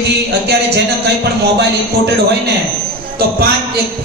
શાંતિથી અત્યારે જેને કંઈ પણ મોબાઈલ ઇમ્પોર્ટેડ હોય ને તો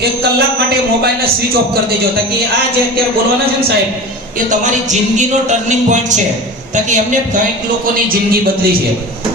એક કલાક માટે મોબાઈલને સ્વિચ ઓફ કરી દેજો, તાકી આ જે અત્યારે બોલવાના છે ને સાહેબ એ તમારી જિંદગીનો ટર્નિંગ પોઈન્ટ છે, તાકી એમને કંઈક લોકોની જિંદગી બદલી છે.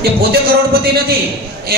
એ પોતે કરોડપતિ નથી,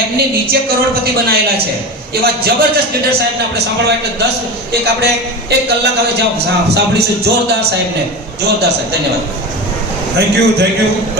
એમની નીચે કરોડપતિ બનાવેલા છે. એવા જબરજસ્ત લીડર સાહેબને આપણે સાંભળવા એટલે આપણે એક કલાક હવે સાંભળીશું જોરદાર સાહેબને. જોરદાર સાહેબ, ધન્યવાદ. थैंक यू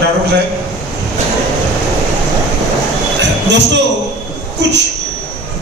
राठौर साहब. दोस्तों, कुछ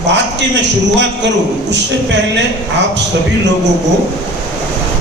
बात की मैं शुरुआत करूं उससे पहले आप सभी लोगों को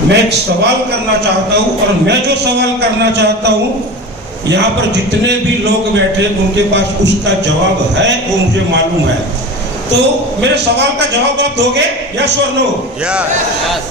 मैं एक सवाल करना चाहता हूं, और मैं जो सवाल करना चाहता हूं यहाँ पर जितने भी लोग बैठे उनके पास उसका जवाब है, वो मुझे मालूम है. तो मेरे सवाल का जवाब आप दोगे? यस और नो? यस.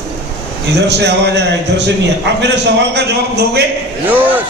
इधर से आवाज आया, इधर से नहीं है. आप मेरे सवाल का जवाब दोगे? यस.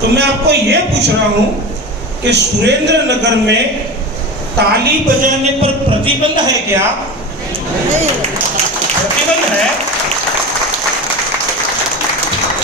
तो मैं आपको ये पूछ रहा हूं कि सुरेंद्र नगर में ताली बजाने पर प्रतिबंध है क्या? प्रतिबंध है?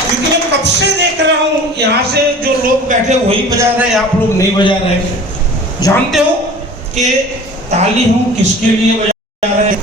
क्योंकि मैं कब से देख रहा हूं यहाँ से जो लोग बैठे वही बजा रहे हैं, आप लोग नहीं बजा रहे. जानते हो कि ताली हम किसके लिए बजा रहे हैं?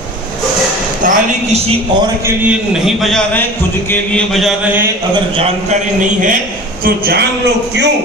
ताली किसी और के लिए नहीं बजा रहे, खुद के लिए बजा रहे हैं. अगर जानकारी नहीं है तो जान लो क्यों.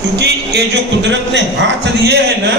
क्योंकि ये जो कुदरत ने हाथ दिए हैं ना,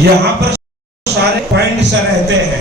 यहाँ पर सारे पॉइंट्स रहते हैं.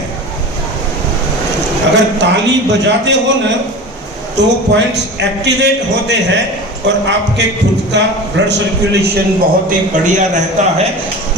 अगर ताली बजाते हो ना तो पॉइंट्स एक्टिवेट होते हैं और आपके खुद का ब्लड सर्कुलेशन बहुत ही बढ़िया रहता है.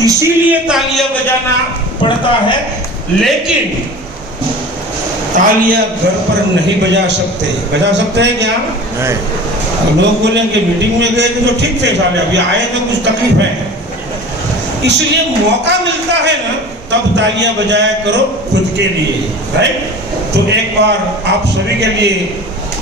इसीलिए तालियां बजाना पड़ता है. लेकिन तालियां घर पर नहीं बजा सकते. बजा सकते हैं क्या? नहीं. लोग बोलेंगे मीटिंग में गए थे तो ठीक थे साले, अभी आए तो कुछ तकलीफ है. इसलिए मौका मिलता है ना तब तालियां बजाया करो खुद के लिए. राइट? तो एक बार आप सभी के लिए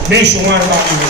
बेशुमार तालियां.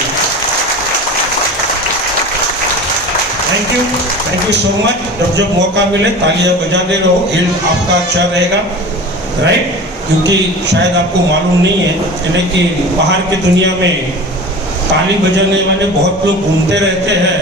Thank you so much. जब मौका मिले तालियां बजाते रहो, हेल्थ आपका अच्छा रहेगा. राइट? क्योंकि शायद आपको मालूम नहीं है लेकिन बाहर की दुनिया में ताली बजाने वाले बहुत लोग घूमते रहते हैं.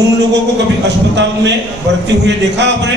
उन लोगों को कभी अस्पताल में भर्ती हुए देखा आपने?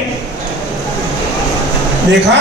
देखा?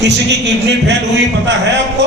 किसी की किडनी फेल हुई पता है आपको?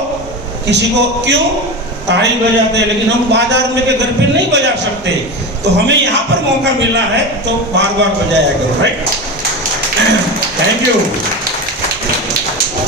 किसी को क्यों? ताली बजाते हैं. लेकिन हम बाजार में के घर पे नहीं बजा सकते, तो हमें यहाँ पर मौका मिला है तो बार बार बजाया करो. राइट? Thank you.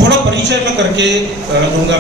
थोड़ा परिचय में करके दूंगा.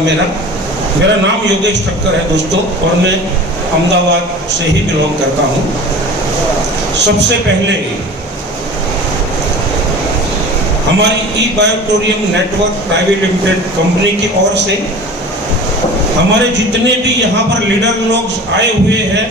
मेरा नाम योगेश ठक्कर है दोस्तों, और मैं अहमदाबाद से ही बिलोंग करता हूँ. सबसे पहले हमारी ई बायोटोरियम नेटवर्क प्राइवेट लिमिटेड कंपनी की ओर से हमारे जितने भी यहाँ पर लीडर लोग आए हुए हैं,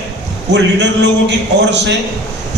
वो लीडर लोगों की ओर से,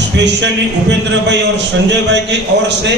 स्पेशली उपेंद्र भाई और संजय भाई की ओर से,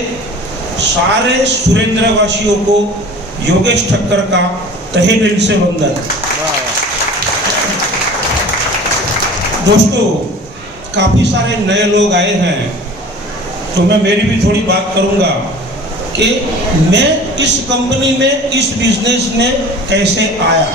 सारे सुरेंद्र वासियों को योगेश ठक्कर का तहे दिल से वंदन. दोस्तों, काफी सारे नए लोग आए हैं, तो मैं मेरी भी थोड़ी बात करूंगा कि मैं इस कंपनी में, इस बिजनेस में कैसे आया.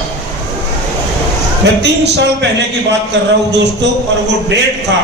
मैं 3 साल पहले की बात कर रहा हूं दोस्तों, और वो डेट था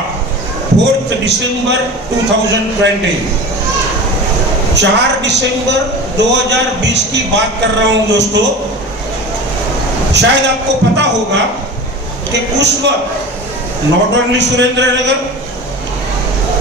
4 दिसंबर 2020. 4 दिसंबर 2020 की बात कर रहा हूं दोस्तों. शायद आपको पता होगा कि उस वक्त not only Surendra Nagar,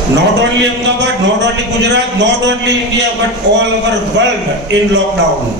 not only Ahmedabad, not only Gujarat, not only India, but all over world in lockdown.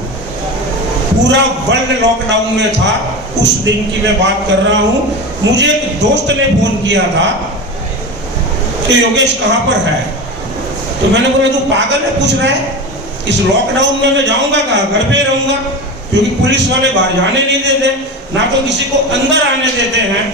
पूरा वर्ल्ड लॉकडाउन में था. उस दिन की मैं बात कर रहा हूं. मुझे एक दोस्त ने फोन किया था कि योगेश कहां पर है. तो मैंने बोला तू पागल है, पूछ रहा है? इस लॉकडाउन में मैं जाऊंगा कहाँ? घर पे रहूंगा, क्योंकि पुलिस वाले बाहर जाने नहीं देते, ना तो किसी को अंदर आने देते हैं,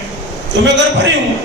तो मैं घर पर ही हूँ.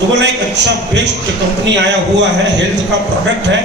तो बोला एक अच्छा बेस्ट कंपनी आया हुआ है, हेल्थ का प्रोडक्ट है,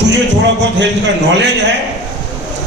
तुझे थोड़ा बहुत हेल्थ का नॉलेज है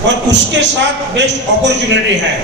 और उसके साथ बेस्ट अपॉर्चुनिटी है.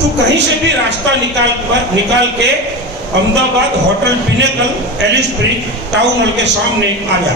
तू कहीं से भी रास्ता निकाल के Ahmedabad hotel Pinnacle Ellis Bridge town hall के सामने आ जा.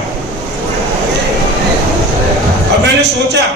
अब मैंने सोचा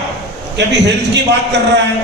कि अभी हेल्थ की बात कर रहा है,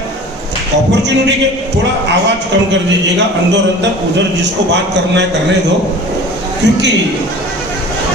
अपॉर्चुनिटी के थोड़ा आवाज कम कर दीजिएगा, अंदर उधर जिसको बात करना है करने दो. क्योंकि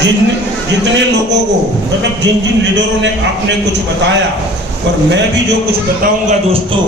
जितने लोगों को, मतलब जिन जिन लीडरों ने आपने कुछ बताया, और मैं भी जो कुछ बताऊंगा दोस्तों,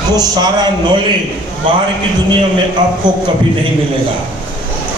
वो सारा नॉलेज बाहर की दुनिया में आपको कभी नहीं मिलेगा।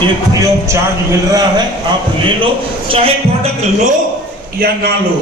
ये फ्री ऑफ चार्ज मिल रहा है, आप ले लो, चाहे प्रोडक्ट लो या ना लो,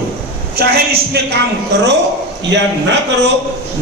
चाहे इसमें काम करो या ना करो,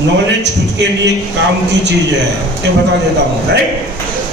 नॉलेज खुद के लिए काम की चीज है, ये बता देता हूँ, राइट।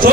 तो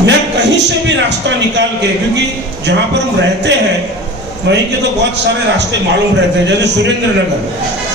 मैं कहीं से भी रास्ता निकाल के, क्योंकि जहां पर हम रहते हैं वहीं के तो बहुत सारे रास्ते मालूम रहते हैं, जैसे सुरेंद्र नगर,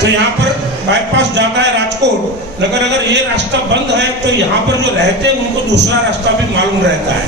तो यहाँ पर बाईपास जाता है राजकोट, मगर अगर ये रास्ता बंद है तो यहाँ पर जो रहते हैं उनको दूसरा रास्ता भी मालूम रहता है।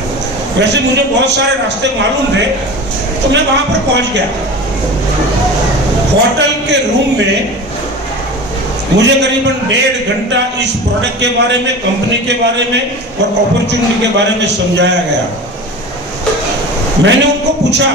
वैसे मुझे बहुत सारे रास्ते मालूम थे, तो मैं वहां पर पहुंच गया। होटल के रूम में मुझे करीबन 1.5 घंटा इस प्रोडक्ट के बारे में, कंपनी के बारे में और अपॉर्चुनिटी के बारे में समझाया गया। मैंने उनको पूछा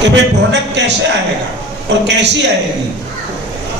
कि भाई प्रोडक्ट कैसे आएगा और कैसी आएगी,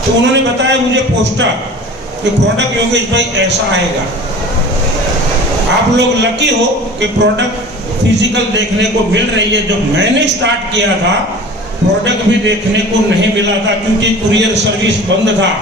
तो उन्होंने बताया मुझे पोस्टर कि प्रोडक्ट योगेश भाई ऐसा आएगा। आप लोग लकी हो कि प्रोडक्ट फिजिकल देखने को मिल रही है। जब मैंने स्टार्ट किया था प्रोडक्ट भी देखने को नहीं मिला था, क्योंकि कुरियर सर्विस बंद था,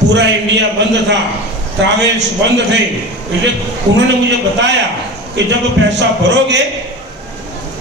पूरा इंडिया बंद था, ट्रैवल्स बंद थे। उन्होंने मुझे बताया कि जब पैसा भरोगे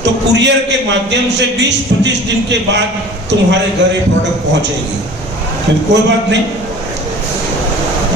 तो कुरियर के माध्यम से 20-25 दिन के बाद तुम्हारे घर ये प्रोडक्ट पहुंचेगी। फिर कोई बात नहीं,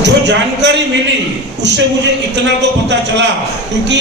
जो जानकारी मिली उससे मुझे इतना तो पता चला, क्योंकि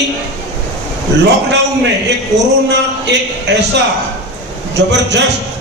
लॉकडाउन में एक कोरोना एक ऐसा जबरदस्त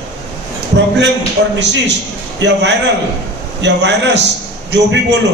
प्रॉब्लम और डिसीज या वायरल या वायरस जो भी बोलो,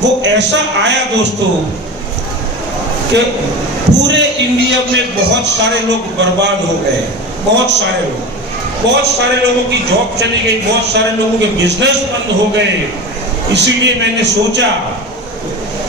वो ऐसा आया दोस्तों कि पूरे इंडिया में बहुत सारे लोग बर्बाद हो गए, बहुत सारे लोगों की जॉब चली गई, बहुत सारे लोगों के बिजनेस बंद हो गए। इसीलिए मैंने सोचा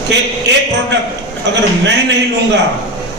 कि एक प्रोडक्ट अगर मैं नहीं लूंगा,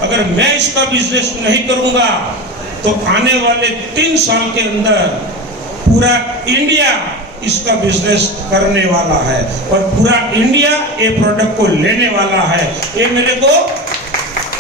अगर मैं इसका बिजनेस नहीं करूंगा, तो आने वाले 3 साल के अंदर पूरा इंडिया इसका बिजनेस करने वाला है और पूरा इंडिया ये प्रोडक्ट को लेने वाला है। ये मेरे को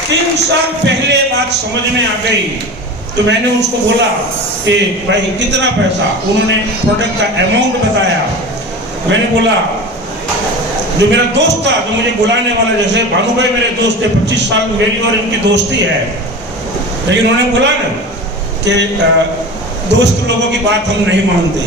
3 साल पहले बात समझ में आ गई। तो मैंने उसको बोला कि भाई कितना पैसा, उन्होंने प्रोडक्ट का अमाउंट बताया। मैंने बोला, जो मेरा दोस्त था जो मुझे बुलाने वाला, जैसे भानु भाई मेरे दोस्त थे, 25 साल मेरी और इनकी दोस्ती है, लेकिन उन्होंने बोला ना कि दोस्त लोगों की बात हम नहीं मानते।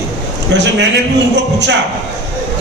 वैसे मैंने भी उनको पूछा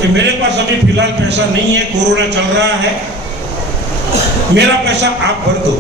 कि मेरे पास अभी फिलहाल पैसा नहीं है, कोरोना चल रहा है, मेरा पैसा आप भर दो।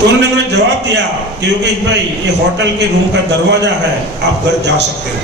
तो उन्होंने मुझे जवाब दिया कि योगेश भाई ये होटल के रूम का दरवाजा है, आप घर जा सकते हो,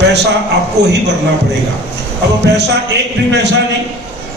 पैसा आपको ही भरना पड़ेगा। अब पैसा एक भी पैसा नहीं,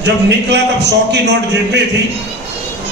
जब निकला तब 100 की नोट जेब में थी।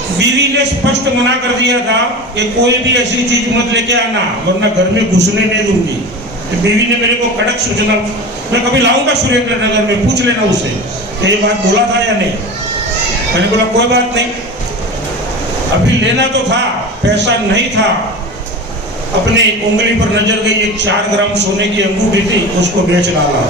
बीवी ने स्पष्ट मना कर दिया था कि कोई भी ऐसी चीज मत लेके आना, वरना घर में घुसने नहीं दूंगी। तो बीवी ने मेरे को कड़क सूचना, मैं कभी लाऊंगा सुरेंद्र नगर में, पूछ लेना उससे कि ये बात बोला था या नहीं। मैंने बोला कोई बात नहीं, अभी लेना तो था, पैसा नहीं था। अपनी उंगली पर नजर गई, एक 4 ग्राम सोने की अंगूठी थी, उसको बेच डाला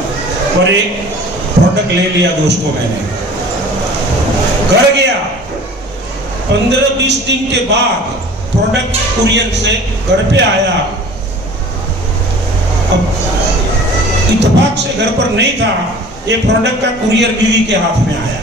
और एक प्रोडक्ट ले लिया दोस्तों। मैंने घर गया, 15-20 दिन के बाद प्रोडक्ट कुरियर से घर पे आया। अब इत्तेफाक से घर पर नहीं था, ये प्रोडक्ट का कुरियर बीवी के हाथ में आया।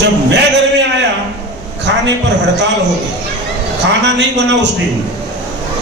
जब मैं घर में आया, खाने पर हड़ताल हो गई, खाना नहीं बना उस दिन।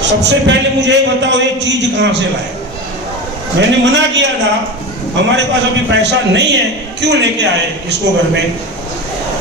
सबसे पहले मुझे बताओ ये चीज कहां से लाए। मैंने मना किया था, हमारे पास अभी पैसा नहीं है, क्यों लेके आए इसको घर में।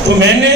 तो मैंने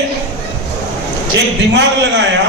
एक दिमाग लगाया।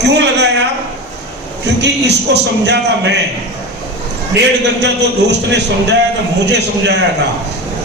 क्यों लगाया? क्योंकि इसको समझा था मैं। 1.5 घंटा तो दोस्त ने समझाया था, मुझे समझाया था।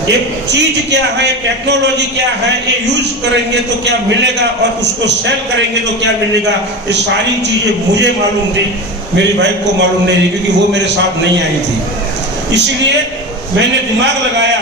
एक चीज क्या है, टेक्नोलॉजी क्या है, ये यूज करेंगे तो क्या मिलेगा और उसको सेल करेंगे तो क्या मिलेगा, ये सारी चीजें मुझे मालूम थी, मेरी वाइफ को मालूम नहीं थी, क्योंकि वो मेरे साथ नहीं आई थी। इसीलिए मैंने दिमाग लगाया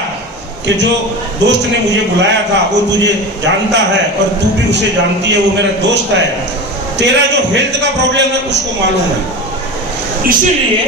कि जो दोस्त ने मुझे बुलाया था वो तुझे जानता है और तू भी उसे जानती है, वो मेरा दोस्त है। तेरा जो हेल्थ का प्रॉब्लम है उसको मालूम है, इसीलिए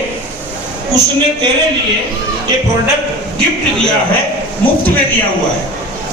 उसने तेरे लिए ये प्रोडक्ट गिफ्ट दिया है, मुफ्त में दिया हुआ है।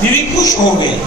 बीवी खुश हो गई,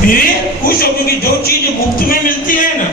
बीवी खुश हो, क्योंकि जो चीज मुफ्त में मिलती है ना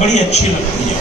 बड़ी अच्छी लगती है।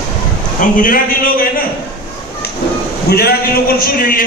हम गुजराती लोग हैं ना, गुजराती लोग શું જોઈએ?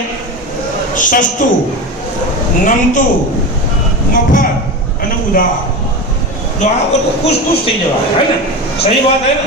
સસ્તું, નમતું, મફત અને ઉધાર। तो आपको तो खुश થઈ જવાય, है ना? सही बात है ना?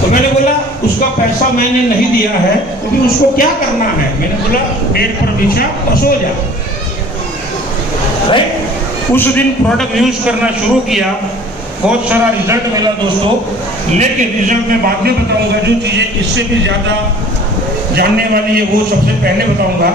तो मैंने बोला उसका पैसा मैंने नहीं दिया है, तो फिर उसको क्या करना है? मैंने बोला पेड़ पर बिछा और सो जा। राइट? उस दिन प्रोडक्ट यूज करना शुरू किया, बहुत सारा रिजल्ट मिला दोस्तों। लेकिन रिजल्ट में बाद में बताऊंगा, जो चीजें इससे भी ज्यादा जानने वाली है वो सबसे पहले बताऊंगा।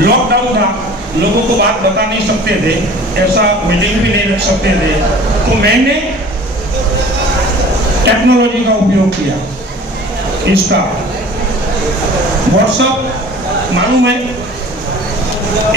लॉकडाउन था, लोगों को बात बता नहीं सकते थे, ऐसा मीटिंग भी नहीं रख सकते थे, तो मैंने टेक्नोलॉजी का उपयोग किया। इसका व्हाट्सएप मालूम है,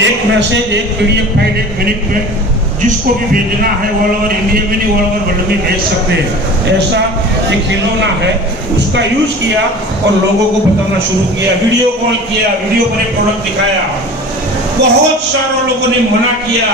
एक मैसेज, एक पीडीएफ फाइल 1 मिनट में जिसको भी भेजना है ऑल ओवर इंडिया में नहीं, ऑल ओवर वर्ल्ड में भेज सकते हैं। ऐसा एक खिलौना है, उसका यूज किया और लोगों को बताना शुरू किया। वीडियो कॉल किया, वीडियो पर एक प्रोडक्ट दिखाया। बहुत सारे लोगों ने मना किया,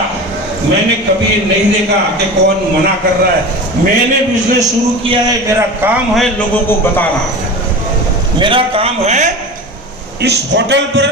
मैंने कभी नहीं देखा कि कौन मना कर रहा है। मैंने बिजनेस शुरू किया है, मेरा काम है लोगों को बताना। मेरा काम है, इस होटल पर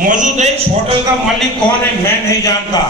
मौजूद है, इस होटल का मालिक कौन है मैं नहीं जानता,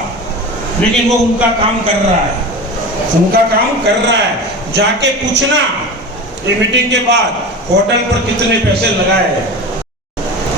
लेकिन वो उनका काम कर रहा है, उनका काम कर रहा है। जाके पूछना ये मीटिंग के बाद होटल पर कितने पैसे लगाए,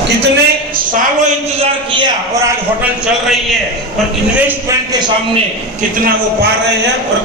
कितने सालों इंतजार किया और आज होटल चल रही है, और इन्वेस्टमेंट के सामने कितना वो पा रहे हैं, और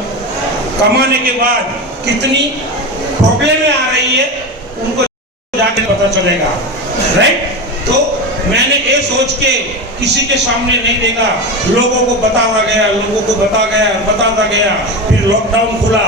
कमाने के बाद कितनी प्रॉब्लमें आ रही है, उनको जाके पता चलेगा। राइट? तो मैंने ये सोच के किसी के सामने नहीं देखा, लोगों को बताता गया, लोगों को बताता गया। फिर लॉकडाउन खुला,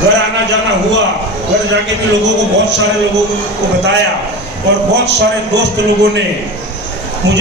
घर आना जाना हुआ, घर जाके भी लोगों को, बहुत सारे लोगों को बताया, और बहुत सारे दोस्त लोगों ने मुझ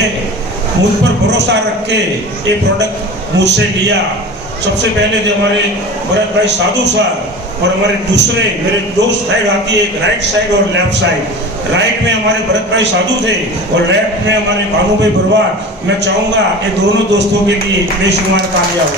पर भरोसा रख के ये प्रोडक्ट मुझसे लिया। सबसे पहले थे हमारे भरत भाई साधु सर, और हमारे दूसरे मेरे दो साइड आती है, एक राइट साइड और लेफ्ट साइड। राइट में हमारे भरत भाई साधु थे और लेफ्ट में हमारे भानु भाई बरवार। मैं चाहूंगा ये दोनों दोस्तों के लिए बेशुमार तालियां हो,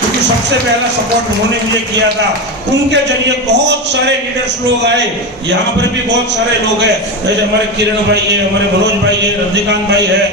क्योंकि सबसे पहला सपोर्ट उन्होंने मुझे किया था। उनके जरिए बहुत सारे लीडर्स लोग आए, यहाँ पर भी बहुत सारे लोग हैं, जैसे हमारे किरण भाई है, हमारे मनोज भाई है, रजनीकांत भाई है,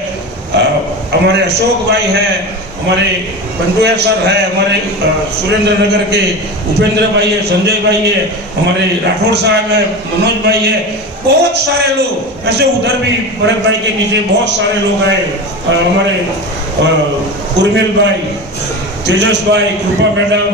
हमारे अशोक भाई है, हमारे पंडुआ सर है, हमारे सुरेंद्र नगर के उपेंद्र भाई है, संजय भाई है, हमारे राठौर साहब है, मनोज भाई है, बहुत सारे लोग। ऐसे उधर भी भरत भाई के नीचे बहुत सारे लोग आए, हमारे उर्मिल भाई, तेजस भाई, कृपा मैडम,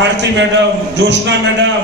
आरती मैडम, जोशना मैडम,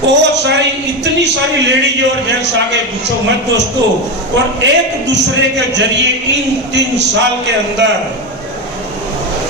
बहुत सारी, इतनी सारी लेडीज और जेंट्स आ गए, पूछो मत दोस्तों। और एक दूसरे के जरिए इन 3 साल के अंदर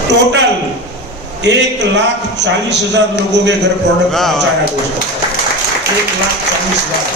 टोटल 1,40,000 लोगों के घर प्रोडक्ट पहुंचाया दोस्तों। 1,40,000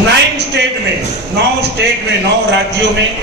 9 स्टेट में 9 राज्यों में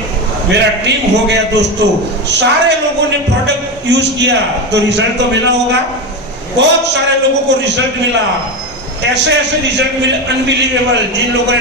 मेरा टीम हो गया दोस्तों। सारे लोगों ने प्रोडक्ट यूज किया तो रिजल्ट तो मिला होगा, बहुत सारे लोगों को रिजल्ट मिला। ऐसे रिजल्ट मिले अनबिलीवेबल, जिन लोगों ने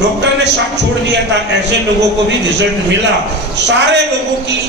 डॉक्टर ने साथ छोड़ दिया था, ऐसे लोगों को भी रिजल्ट मिला। सारे लोगों की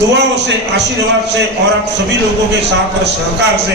दुआओं से, आशीर्वाद से, और आप सभी लोगों के साथ और सहकार से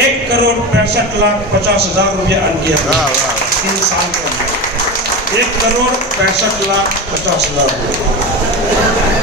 1,65,50,000 रुपया अर्न किया 3 साल के अंदर। 1,65,50,000 रुपये।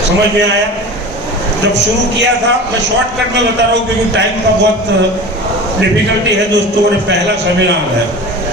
समझ में आया? जब शुरू किया था, मैं शॉर्टकट में बता रहा हूँ क्योंकि टाइम का बहुत डिफिकल्टी है दोस्तों, और पहला सेमिनार है।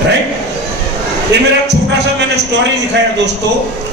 राइट? ये मेरा छोटा सा मैंने स्टोरी दिखाया दोस्तों।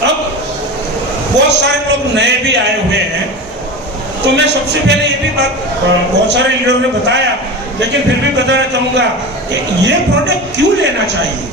अब बहुत सारे लोग नए भी आए हुए हैं, तो मैं सबसे पहले ये भी बात बहुत सारे लीडरों ने बताया, लेकिन फिर भी बताना चाहूंगा कि ये प्रोडक्ट क्यों लेना चाहिए,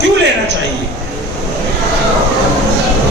क्यों लेना चाहिए।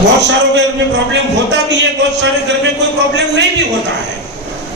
बहुत सारों के घर में प्रॉब्लम होता भी है, बहुत सारे घर में कोई प्रॉब्लम नहीं भी होता है,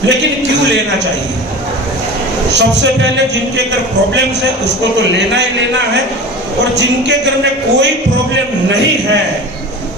लेकिन क्यों लेना चाहिए। सबसे पहले जिनके घर प्रॉब्लम है उसको तो लेना ही लेना है, और जिनके घर में कोई प्रॉब्लम नहीं है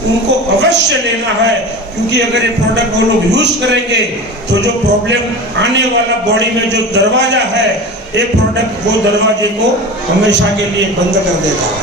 उनको अवश्य लेना है, क्योंकि अगर ये प्रोडक्ट वो लोग यूज करेंगे तो जो प्रॉब्लम आने वाला बॉडी में जो दरवाजा है, ये प्रोडक्ट वो दरवाजे को हमेशा के लिए बंद कर देता है।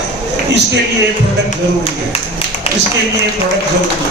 इसके लिए ये प्रोडक्ट जरूरी है, इसके लिए प्रोडक्ट जरूरी है,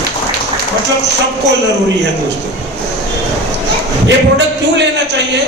मतलब सबको जरूरी है दोस्तों। ये प्रोडक्ट क्यों लेना चाहिए?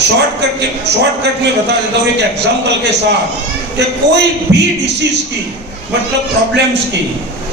शॉर्टकट में बता देता हूँ एक एग्जाम्पल के साथ कि कोई भी डिसीज की मतलब प्रॉब्लम्स की,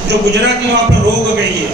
जो गुजराती में वहाँ पर रोग गई है,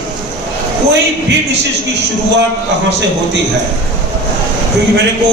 कोई भी डिसीज की शुरुआत कहाँ से होती है। क्योंकि मेरे को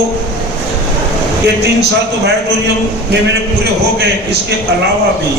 ये 3 साल तो बायोटोरियम में मेरे पूरे हो गए, इसके अलावा भी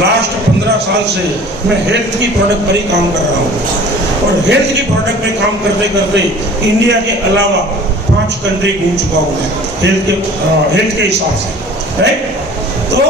लास्ट 15 साल से मैं हेल्थ की प्रोडक्ट पर ही काम कर रहा हूँ और हेल्थ की प्रोडक्ट में काम करते करते इंडिया के अलावा 5 कंट्री घूम चुका हूँ मैं हेल्थ के हिसाब से, राइट। तो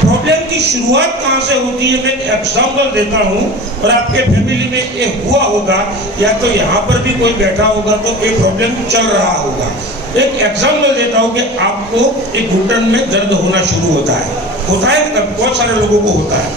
प्रॉब्लम की शुरुआत कहाँ से होती है, मैं एग्जाम्पल देता हूँ और आपके फैमिली में ये हुआ होगा या तो यहाँ पर भी कोई बैठा होगा तो ये प्रॉब्लम चल रहा होगा। एक एग्जाम्पल देता हूँ कि आपको एक घुटन में दर्द होना शुरू होता है बहुत सारे लोगों को होता है।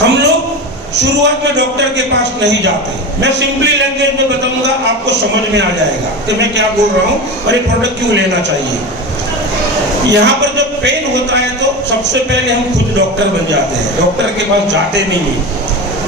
हम लोग शुरुआत में डॉक्टर के पास नहीं जाते। मैं सिंपली लैंग्वेज में बताऊंगा, आपको समझ में आ जाएगा कि मैं क्या बोल रहा हूँ और ये प्रोडक्ट क्यों लेना चाहिए। यहाँ पर जब पेन होता है तो सबसे पहले हम खुद डॉक्टर बन जाते हैं, डॉक्टर के पास जाते नहीं है।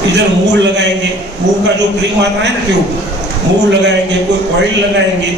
इधर मूव लगाएंगे, मूव का जो क्रीम आता है ना ट्यूब, मूव लगाएंगे, कोई ऑयल लगाएंगे,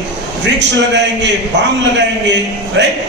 विक्स लगाएंगे, बाम लगाएंगे, राइट।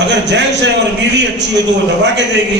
अगर जेंट्स है और बीवी अच्छी है तो वो दबा के देगी,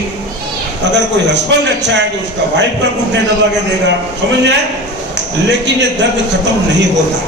अगर कोई हस्बैंड अच्छा है तो उसका वाइफ का घुटने दबा के देगा, समझ में आए। लेकिन ये दर्द खत्म नहीं होता,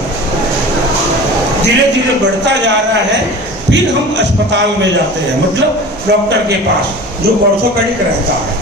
धीरे धीरे बढ़ता जा रहा है। फिर हम अस्पताल में जाते हैं, मतलब डॉक्टर के पास जो ऑर्थोपेडिक रहता है।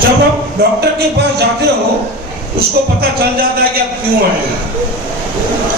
जब आप डॉक्टर के पास जाते हो उसको पता चल जाता है कि आप क्यों आए हैं।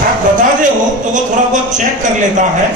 आप बताते हो तो वो थोड़ा बहुत चेक कर लेता है,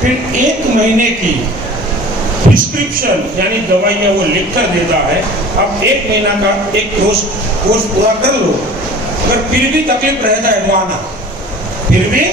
फिर 1 महीने की प्रिस्क्रिप्शन यानी दवाइयाँ वो लिख कर देता है। आप 1 महीना का एक कोर्स पूरा कर लो। अगर फिर भी तकलीफ रहता है तो आना, फिर भी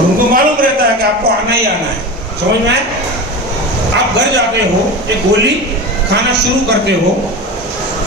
उनको मालूम रहता है कि आपको आना ही आना है, समझ में आए। आप घर जाते हो, एक गोली खाना शुरू करते हो,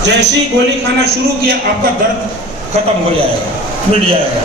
जैसे ही गोली खाना शुरू किया आपका दर्द खत्म हो जाएगा, मिट जाएगा।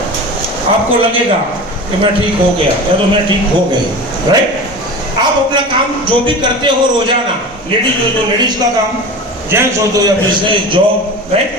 आपको लगेगा कि मैं ठीक हो गया या तो मैं ठीक हो गई, राइट। आप अपना काम जो भी करते हो रोजाना, लेडीज हो तो लेडीज का काम, जेंट्स हो तो या बिजनेस जॉब, राइट।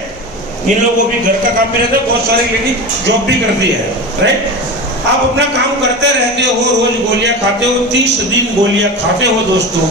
इन लोगों को भी घर का काम भी रहता है, बहुत सारी लेडीज जॉब भी करती है, राइट। आप अपना काम करते रहते हो, रोज गोलियां खाते हो, 30 दिन गोलियां खाते हो दोस्तों,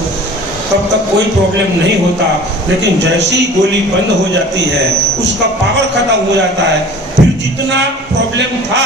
तब तक कोई प्रॉब्लम नहीं होता। लेकिन जैसे ही गोली बंद हो जाती है उसका पावर खत्म हो जाता है, फिर जितना प्रॉब्लम था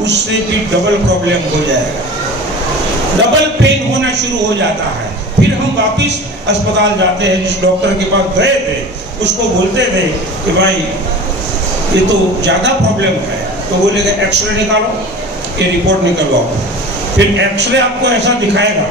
उससे भी डबल प्रॉब्लम हो जाएगा, डबल पेन होना शुरू हो जाता है। फिर हम वापिस अस्पताल जाते हैं, जिस डॉक्टर के पास गए थे उसको बोलते थे कि भाई ये तो ज्यादा प्रॉब्लम है, तो बोलेगा एक्सरे निकालो, ये रिपोर्ट निकलवाओ। फिर एक्सरे आपको ऐसा दिखाएगा,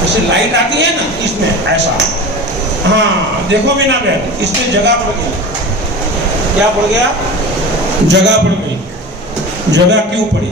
जैसे लाइट आती है ना इसमें ऐसा, हाँ देखो बिना बहन, इसमें जगह पड़ गई, क्या पड़ गया, जगह पड़ गई। जगह क्यों पड़ी,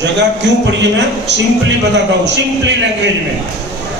जगह क्यों पड़ी है मैं सिंपली बताता हूँ, सिंपली लैंग्वेज में।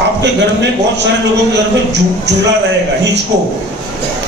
आपके घर में बहुत सारे लोगों के घर में चूल्हा रहेगा, हिचको।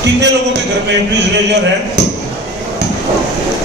कितने लोगों के घर में प्लीज रेज योर हैंड,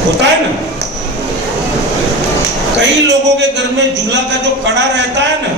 होता है ना। कई लोगों के घर में चूल्हा का जो कड़ा रहता है ना,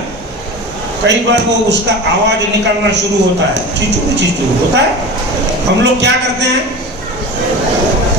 कई बार वो उसका आवाज निकलना शुरू होता है, चीचू होता है। हम लोग क्या करते हैं,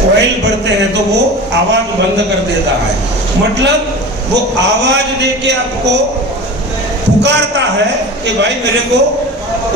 ऑयल भरते हैं तो वो आवाज बंद कर देता है, मतलब वो आवाज देके आपको पुकारता है कि भाई मेरे को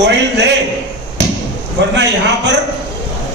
ऑयल दे, वरना यहाँ पर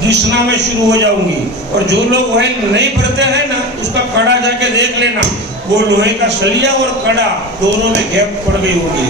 घिसना में शुरू हो जाऊंगी। और जो लोग ऑयल नहीं भरते हैं ना, उसका कड़ा जाके देख लेना, वो लोहे का सलिया और कड़ा दोनों में गैप पड़ गई होगी।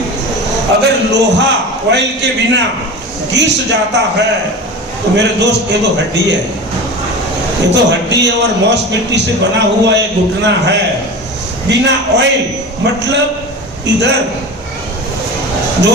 अगर लोहा ऑयल के बिना घिस जाता है तो मेरे दोस्त ये तो हड्डी है, ये तो हड्डी है और मौस मिट्टी से बना हुआ एक घुटना है बिना ऑयल। मतलब इधर जो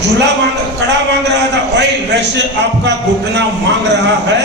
कड़ा मांग रहा था ऑयल, वैसे आपका घुटना मांग रहा है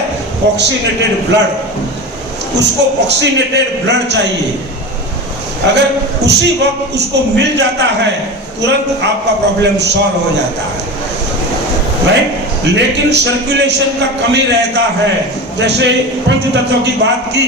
ऑक्सीनेटेड ब्लड, उसको ऑक्सीनेटेड ब्लड चाहिए। अगर उसी वक्त उसको मिल जाता है तुरंत आपका प्रॉब्लम सॉल्व हो जाता है, राइट। लेकिन सर्कुलेशन का कमी रहता है। जैसे पंच तत्वों की बात की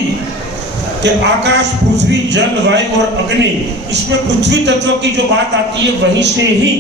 कि आकाश, पृथ्वी, जल, वायु और अग्नि, इसमें पृथ्वी तत्व की जो बात आती है वहीं से ही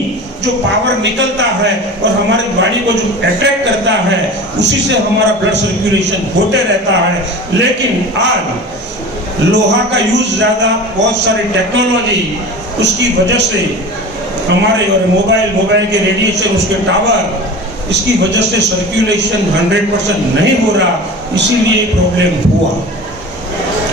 जो पावर निकलता है और हमारी बॉडी को जो अट्रैक्ट करता है उसी से हमारा ब्लड सर्कुलेशन होते रहता है। लेकिन आज लोहा का यूज ज्यादा, बहुत सारी टेक्नोलॉजी, उसकी वजह से हमारे और मोबाइल के रेडिएशन, उसके टावर, इसकी वजह से सर्कुलेशन 100% नहीं हो रहा, इसीलिए प्रॉब्लम हुआ।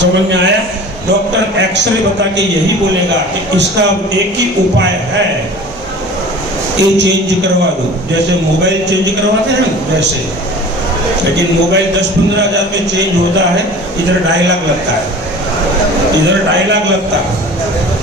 समझ में आया? डॉक्टर एक्सरे बता के यही बोलेगा कि इसका एक ही उपाय है, ये चेंज करवा दो, जैसे मोबाइल चेंज करवाते हैं ना वैसे। लेकिन मोबाइल 10-15 हज़ार में चेंज होता है, इधर 2.5 लाख लगता है, इधर 2.5 लाख लगता है।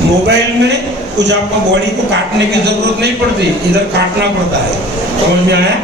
मोबाइल में कुछ आपको बॉडी को काटने की जरूरत नहीं पड़ती, इधर काटना पड़ता है। समझ में आया?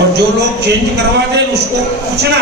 और जो लोग चेंज करवाते हैं उसको पूछना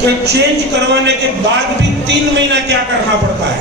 कि चेंज करवाने के बाद भी 3 महीना क्या करना पड़ता है।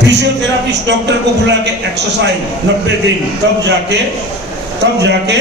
फिजियोथेरापिस्ट डॉक्टर को बुला के एक्सरसाइज 90 दिन, तब जाके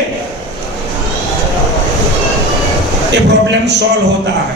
ये प्रॉब्लम सॉल्व होता है।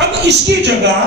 अब इसकी जगह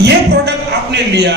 ये प्रोडक्ट आपने लिया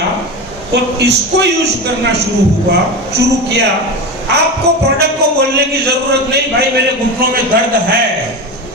और इसको यूज करना शुरू किया। आपको प्रोडक्ट को बोलने की जरूरत नहीं, भाई मेरे घुटनों में दर्द है,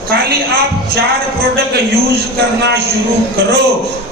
खाली आप 4 प्रोडक्ट यूज करना शुरू करो।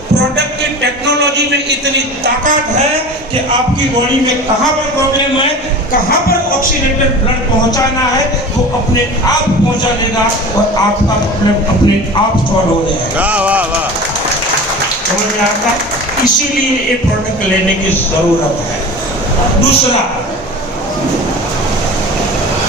प्रोडक्ट की टेक्नोलॉजी में इतनी ताकत है कि आपकी बॉडी में कहां पर प्रॉब्लम है, कहां पर ऑक्सीडेटेड ब्लड पहुंचाना है, वो अपने आप पहुंचा देगा और आपका प्रॉब्लम अपने आप सॉल्व हो जाएगा। वाह वाह। समझ में आता? इसीलिए ये प्रोडक्ट लेने की जरूरत है। दूसरा,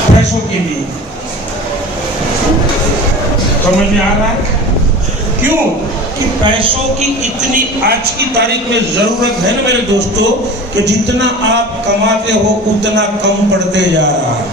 पैसों के लिए। समझ में आ रहा है? क्यों कि पैसों की इतनी आज की तारीख में जरूरत है ना मेरे दोस्तों, कि जितना आप कमाते हो उतना कम पड़ते जा रहा है।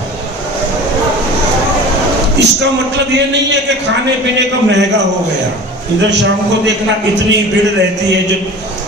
इसका मतलब ये नहीं है कि खाने पीने का महंगा हो गया। इधर शाम को देखना इतनी भीड़ रहती है, जो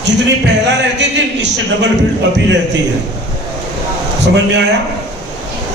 जितनी पहला रहती थी इससे डबल भीड़ अभी रहती है। समझ में आया?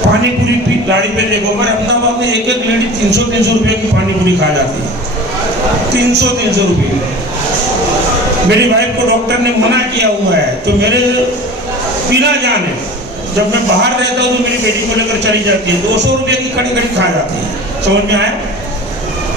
पानी पूरी गाड़ी पे देखो, मेरे अहमदाबाद में एक लेडी 300-300 रुपये की पानी पूरी खा जाती है। 300-300 रुपये। मेरी वाइफ को डॉक्टर ने मना किया हुआ है, तो मेरे बिना जाने जब मैं बाहर रहता हूँ तो मेरी बेटी को लेकर चली जाती है, 200 रुपये की खड़ी खा जाती है। समझ में आया?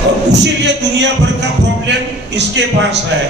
और उसीलिए दुनिया भर का प्रॉब्लम इसके पास है,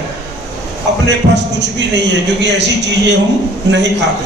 अपने पास कुछ भी नहीं है, क्योंकि ऐसी चीजें हम नहीं खाते।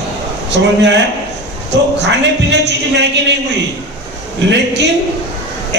समझ में आया? तो खाने पीने चीज महंगी नहीं हुई, लेकिन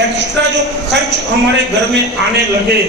एक्स्ट्रा जो खर्च हमारे घर में आने लगे।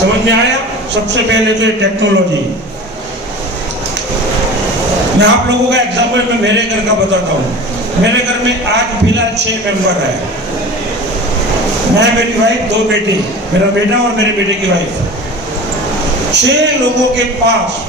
समझ में आया? सबसे पहले तो टेक्नोलॉजी। मैं आप लोगों का एग्जाम्पल में मेरे घर का बताता हूँ। मेरे घर में आज फिलहाल 6 मेंबर है। मैं, मेरी वाइफ, 2 बेटी, मेरा बेटा और मेरे बेटे की वाइफ। 6 लोगों के पास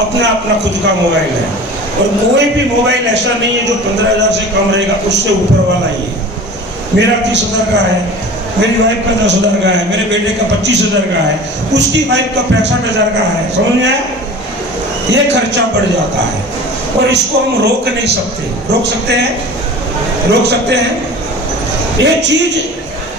अपना अपना खुद का मोबाइल है, और कोई भी मोबाइल ऐसा नहीं है जो 15,000 से कम रहेगा, उससे ऊपर वाला ही है। मेरा 30,000 का है, मेरी वाइफ का 10,000 का है, मेरे बेटे का 25,000 का है, उसकी वाइफ का 65,000 का है। समझ में आया? ये खर्चा बढ़ जाता है और इसको हम रोक नहीं सकते। रोक सकते हैं? रोक सकते हैं? ये चीज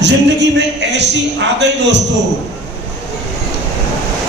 जिंदगी में ऐसी आ गई दोस्तों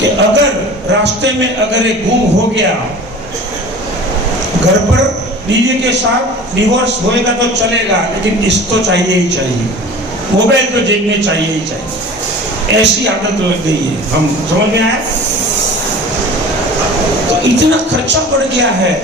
कि अगर रास्ते में अगर एक गुम हो गया, घर पर डीजे के साथ रिवर्स होएगा तो चलेगा, लेकिन इस तो चाहिए ही चाहिए, मोबाइल तो जेब में चाहिए ही चाहिए। ऐसी आदत लग गई है हम। समझ में आया? तो इतना खर्चा बढ़ गया है,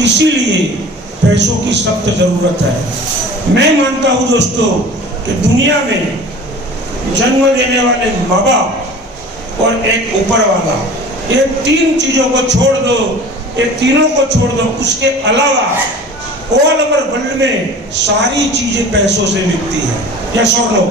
इसीलिए पैसों की सख्त जरूरत है। मैं मानता हूं दोस्तों कि दुनिया में जन्म देने वाले माँ बाप और एक ऊपर वाला, ये 3 चीजों को छोड़ दो, ये तीनों को छोड़ दो, उसके अलावा ऑल ओवर वर्ल्ड में सारी चीजें पैसों से मिलती है। यस और नो?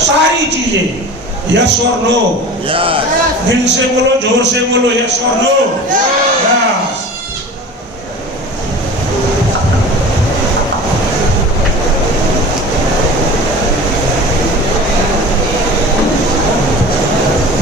सारी चीजें। यस और नो? दिल से बोलो, जोर से बोलो, यस और नो? यस।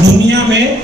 दुनिया में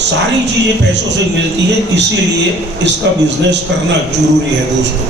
सारी चीजें पैसों से मिलती है, इसीलिए इसका बिजनेस करना जरूरी है दोस्तों।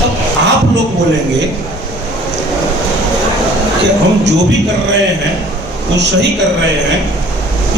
अब आप लोग बोलेंगे कि हम जो भी कर रहे हैं वो सही कर रहे हैं,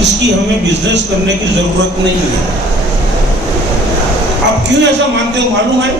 इसकी हमें बिजनेस करने की जरूरत नहीं है। आप क्यों ऐसा मानते हो मालूम है?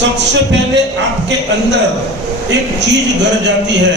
सबसे पहले आपके अंदर एक चीज घर जाती है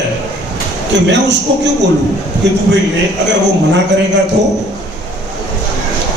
कि मैं उसको क्यों बोलूं कि तू भाई ले, अगर वो मना करेगा तो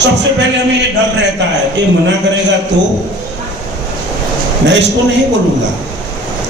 सबसे पहले हमें ये डर रहता है, ये मना करेगा तो मैं इसको नहीं बोलूंगा,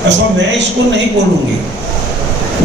अथवा मैं इसको नहीं बोलूंगी।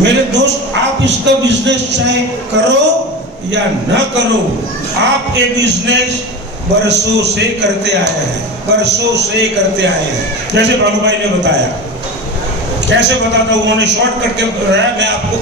मेरे दोस्त, आप इसका बिजनेस चाहे करो या न करो, आप ये बिजनेस बरसों से करते आए हैं, बरसों से करते आए हैं। जैसे भानु भाई ने बताया, कैसे बताता हूं, उन्होंने शॉर्टकट के बताया, मैं आपको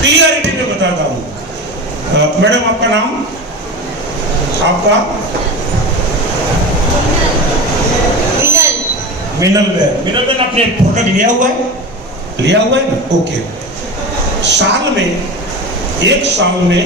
क्लियरिटी पे बताता हूं। मैडम, आपका नाम? आपका? मिनल बहन। मिनल बहन, आपने प्रोडक्ट लिया हुआ है? लिया हुआ है ना? ओके। साल में, एक साल में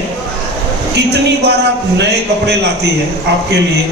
कितनी बार आप नए कपड़े लाती हैं आपके लिए?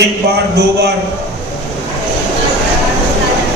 एक बार, दो बार,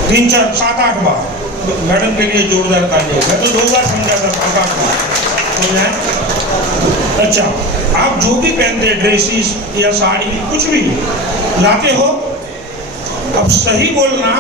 3, 4, 7, 8 बार? मैडम के लिए जोरदार तालियां। मैं तो 2 बार समझा था, 7, 8 बार। अच्छा, आप जो भी पहनते हैं, ड्रेसेस या साड़ी, कुछ भी लाते हो, अब सही बोलना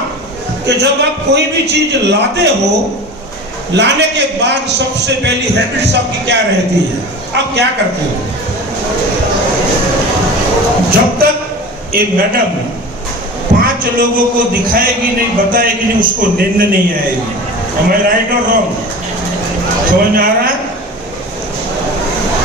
कि जब आप कोई भी चीज लाते हो, लाने के बाद सबसे पहली हैबिट्स आपकी क्या रहती है? आप क्या करते हो? जब तक ये मैडम 5 लोगों को दिखाएगी नहीं, बताएगी नहीं, उसको नींद नहीं आएगी। Am I right or wrong? समझ में आ रहा है?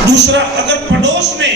दूसरा, अगर पड़ोस में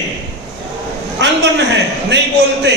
अनबन है, नहीं बोलते,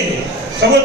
समझ,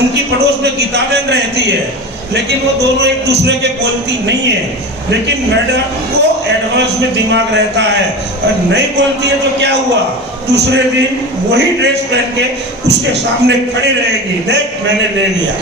उनकी पड़ोस में किताबें रहती है, लेकिन वो दोनों एक दूसरे के बोलती नहीं है, लेकिन मैडम को एडवांस में दिमाग रहता है, और नहीं बोलती है तो क्या हुआ, दूसरे दिन वही ड्रेस पहन के उसके सामने खड़ी रहेगी, देख मैंने ले लिया।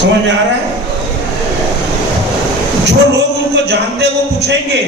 समझ में आ रहा है? जो लोग उनको जानते वो पूछेंगे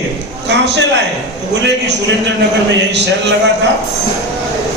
कहां से लाए, तो बोलेगी सुरेंद्र नगर में यही सेल लगा था,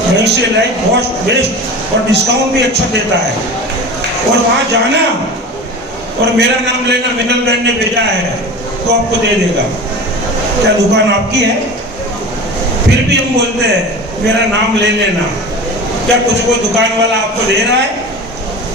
यहीं से लाई, कॉस्ट बेस्ट और डिस्काउंट भी अच्छा देता है, और वहां जाना और मेरा नाम लेना, मिनल बहन ने भेजा है, तो आपको दे देगा। क्या दुकान आपकी है? फिर भी हम बोलते हैं मेरा नाम ले लेना। क्या कुछ कोई दुकान वाला आपको दे रहा है?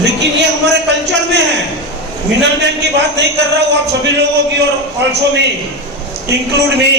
लेकिन ये हमारे कल्चर में है। मिनल बहन की बात नहीं कर रहा हूं, आप सभी लोगों की, और ऑल्सो मी, इंक्लूड मी,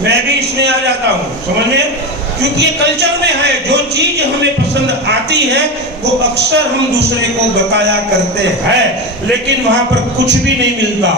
मैं भी इसमें आ जाता हूं, समझ में? क्योंकि ये कल्चर में है, जो चीज हमें पसंद आती है वो अक्सर हम दूसरे को बताया करते हैं, लेकिन वहां पर कुछ भी नहीं मिलता।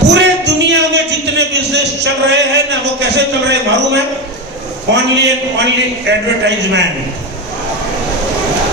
पूरे दुनिया में जितने बिजनेस चल रहे हैं ना, वो कैसे चल रहे हैं मालूम है? ओनली एंड ओनली एडवर्टाइजमेंट,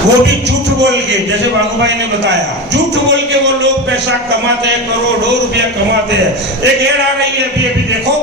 वो भी झूठ बोल के, जैसे भानु भाई ने बताया, झूठ बोल के वो लोग पैसा कमाते हैं, करोड़ों रुपया कमाते हैं। एक एड आ रही है अभी अभी, देखो,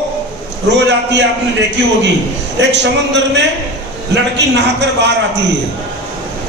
रोज आती है, आपने देखी होगी। एक समंदर में लड़की नहाकर बाहर आती है,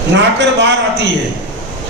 नहाकर बाहर आती है,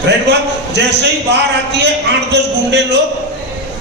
राइट बात? जैसे ही बाहर आती है, 8-10 गुंडे लोग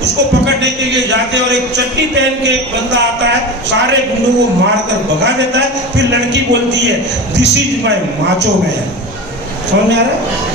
उसको पकड़ने के लिए जाते हैं, और एक चट्टी पहन के एक बंदा आता है, सारे गुंडों को मारकर भगा देता है। फिर लड़की बोलती है, this is my macho man. समझ में आ रहा है?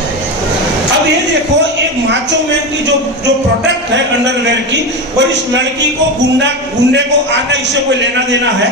अब ये देखो, एक माचो मैन की जो प्रोडक्ट है अंडरवेयर की, और इस लड़की को गुंडे को आना, इससे कोई लेना देना है?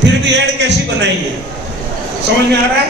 फिर भी एड कैसी बनाई है? समझ में आ रहा है?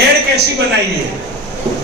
एड कैसी बनाई है?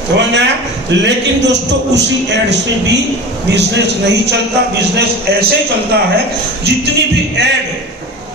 समझ में आया? लेकिन दोस्तों, उसी एड से भी बिजनेस नहीं चलता। बिजनेस ऐसे चलता है, जितनी भी एड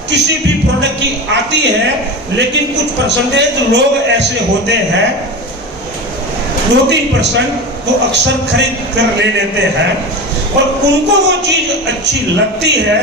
किसी भी प्रोडक्ट की आती है, लेकिन कुछ परसेंटेज लोग ऐसे होते हैं, 2-3% वो अक्सर खरीद कर ले लेते हैं, और उनको वो चीज अच्छी लगती है।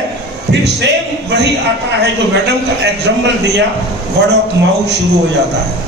फिर सेम वही आता है जो मैडम का एग्जाम्पल दिया, वर्ड ऑफ माउथ शुरू हो जाता है,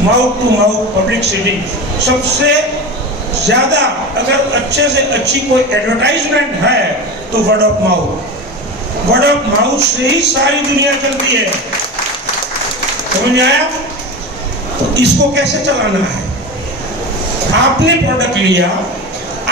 माउथ टू माउथ पब्लिसिटी। सबसे ज्यादा अगर अच्छे से अच्छी कोई एडवर्टाइजमेंट है तो word of mouth. Word of mouth से ही सारी दुनिया चलती है। समझ में आया? तो इसको कैसे चलाना है? आपने प्रोडक्ट लिया,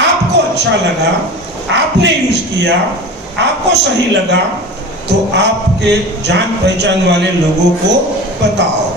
आपको अच्छा लगा, आपने यूज किया, आपको सही लगा, तो आपके जान पहचान वाले लोगों को बताओ।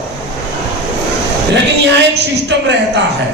लेकिन यहाँ एक सिस्टम रहता है,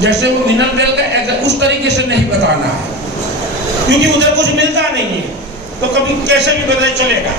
जैसे वो मिनल बेल का उस तरीके से नहीं बताना है, क्योंकि उधर कुछ मिलता नहीं है, तो कभी कैसे भी पता चलेगा।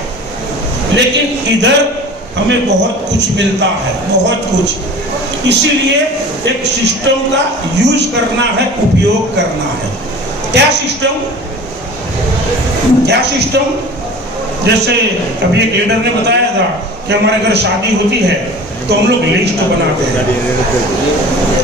लेकिन इधर हमें बहुत कुछ मिलता है, बहुत कुछ। इसीलिए एक सिस्टम का यूज करना है, उपयोग करना है। क्या सिस्टम? क्या सिस्टम? जैसे अभी एक लीडर ने बताया था कि हमारे घर शादी होती है तो हम लोग लिस्ट बनाते हैं।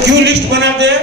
क्यों लिस्ट बनाते हैं?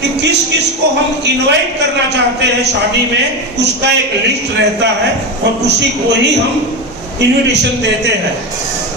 कि किस किस को हम इनवाइट करना चाहते हैं शादी में, उसका एक लिस्ट रहता है और उसी को ही हम इनविटेशन देते हैं।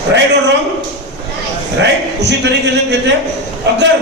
राइट और रॉन्ग? राइट। उसी तरीके से कहते हैं अगर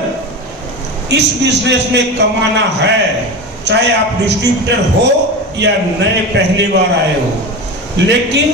इस बिजनेस में कमाना है, चाहे आप डिस्ट्रीब्यूटर हो या नए पहली बार आए हो, लेकिन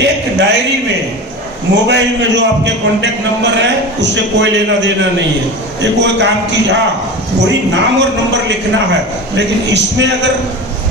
एक डायरी में मोबाइल में जो आपके कांटेक्ट नंबर है उससे कोई लेना देना नहीं है। ये कोई काम की, हाँ वही नाम और नंबर लिखना है, लेकिन इसमें अगर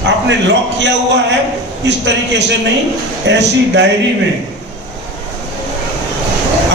आपने लॉक किया हुआ है इस तरीके से नहीं, ऐसी डायरी में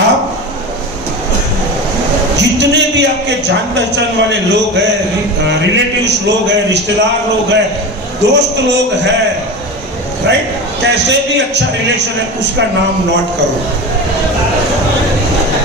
आप जितने भी आपके जान पहचान वाले लोग हैं, रिलेटिव्स लोग हैं, रिश्तेदार लोग हैं, दोस्त लोग हैं, राइट, कैसे भी अच्छा रिलेशन है उसका नाम नोट करो।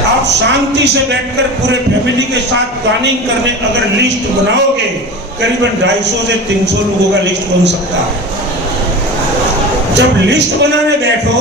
आप शांति से बैठकर पूरे फैमिली के साथ प्लानिंग करने अगर लिस्ट बनाओगे, करीबन 250 से 300 लोगों का लिस्ट बन सकता है। जब लिस्ट बनाने बैठो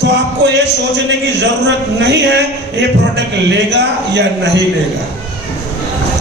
तो आपको ये सोचने की जरूरत नहीं है ये प्रोडक्ट लेगा या नहीं लेगा,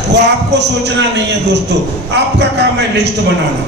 वो आपको सोचना नहीं है दोस्तों, आपका काम है लिस्ट बनाना।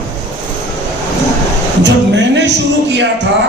जब मैंने शुरू किया था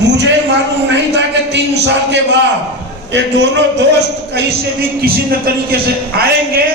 मुझे मालूम नहीं था कि 3 साल के बाद ये दोनों दोस्त कहीं से भी किसी न तरीके से आएंगे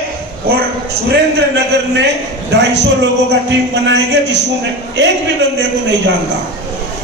और सुरेंद्र नगर में 250 लोगों का टीम बनाएंगे जिसमें मैं एक भी बंदे को नहीं जानता।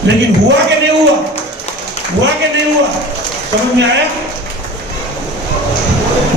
लेकिन हुआ कि नहीं हुआ? हुआ कि नहीं हुआ? समझ में आया?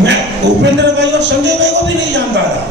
मैं उपेंद्र भाई और संजय भाई को भी नहीं जानता था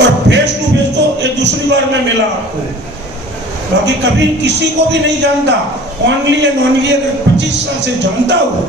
और फेस टू फेस तो एक दूसरी बार मैं मिला आपको, बाकी कभी किसी को भी नहीं जानता। ओनली एंड ओनली अगर 25 साल से जानता हूँ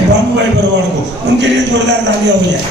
बाबू भाई बरवाड़ को, उनके लिए जोरदार तालियां हो जाए।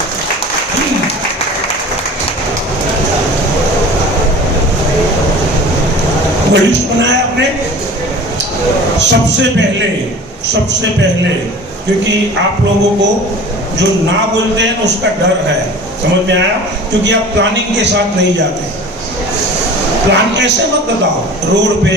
लिस्ट बनाया आपने सबसे पहले क्योंकि आप लोगों को जो ना बोलते हैं उसका डर है, समझ में आया? क्योंकि आप प्लानिंग के साथ नहीं जाते। प्लान ऐसे मत बताओ, रोड पे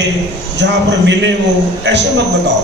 जहां पर मिले वो ऐसे मत बताओ।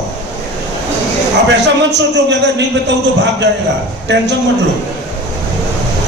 आप ऐसा मत सोचो कि अगर नहीं बताऊं तो भाग जाएगा, टेंशन मत लो।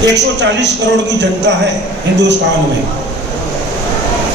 140 करोड़ की जनता है हिंदुस्तान में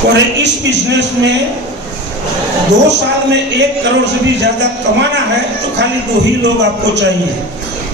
और इस बिजनेस में 2 साल में 1 करोड़ से भी ज्यादा कमाना है तो खाली 2 ही लोग आपको चाहिए,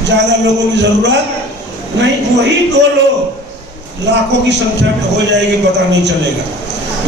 ज्यादा लोगों की जरूरत नहीं। वही 2 लोग लाखों की संख्या में हो जाएगी, पता नहीं चलेगा।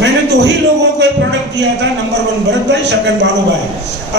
मैंने 2 ही लोगों को प्रोडक्ट दिया था, नंबर 1 भरत भाई, सेकंड भानु भाई।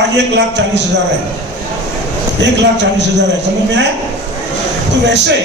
आज 1,40,000 है, 1,40,000 है। समझ में आया? तो वैसे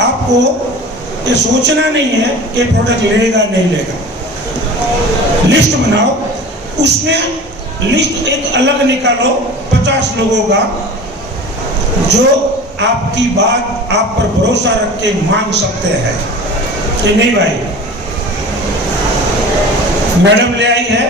आपको ये सोचना नहीं है कि प्रोडक्ट लेगा नहीं लेगा। लिस्ट बनाओ, उसमें लिस्ट एक अलग निकालो 50 लोगों का जो आपकी बात आप पर भरोसा रख के मान सकते हैं कि नहीं भाई मैडम ले आई है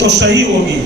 तो सही होगी,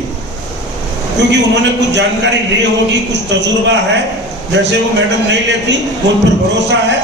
क्योंकि उन्होंने कुछ जानकारी ली होगी, कुछ तजुर्बा है। जैसे वो मैडम नहीं लेती, उन पर भरोसा है,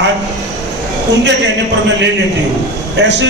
आज उनके कहने पर मैं ले लेती हूँ। ऐसे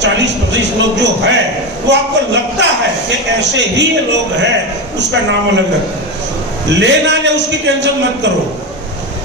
40-25 लोग जो है वो आपको लगता है कि ऐसे ही ये लोग हैं, उसका नाम अलग रखो। लेना ले उसकी टेंशन मत करो,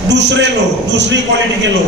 दूसरे लोग, दूसरी क्वालिटी के लोग,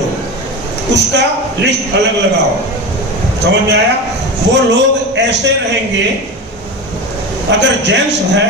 उसका लिस्ट अलग लगाओ। समझ में आया? वो लोग ऐसे रहेंगे, अगर जेंट्स है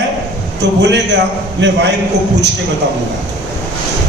तो बोलेगा मैं वाइफ को पूछ के बताऊंगा,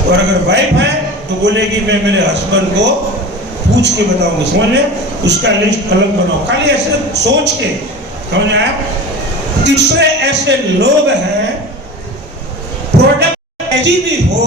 और अगर वाइफ है तो बोलेगी मैं मेरे हस्बैंड को पूछ के बताऊंगी। समझ में? उसका लिस्ट अलग बनाओ, खाली ऐसे सोच के। समझ में आया? तीसरे ऐसे लोग हैं, प्रोडक्ट ऐसी भी हो,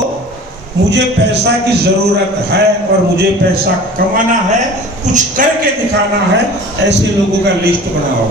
मुझे पैसा की जरूरत है और मुझे पैसा कमाना है, कुछ करके दिखाना है, ऐसे लोगों का लिस्ट बनाओ।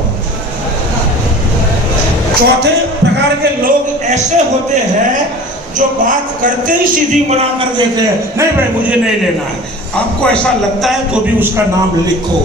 चौथे प्रकार के लोग ऐसे होते हैं जो बात करते ही सीधी मना कर देते हैं, नहीं भाई मुझे नहीं लेना है। आपको ऐसा लगता है तो भी उसका नाम लिखो,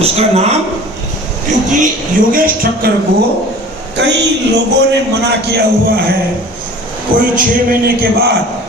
उसका नाम, क्योंकि योगेश ठक्कर को कई लोगों ने मना किया हुआ है। कोई 6 महीने के बाद,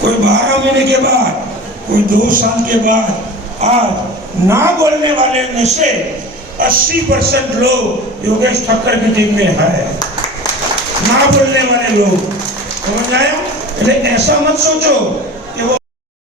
कोई 12 महीने के बाद, कोई 2 साल के बाद। आज ना बोलने वाले में से 80% लोग योगेश ठक्कर की टीम में है, ना बोलने वाले लोग। समझ आया? लेकिन ऐसा मत सोचो कि वो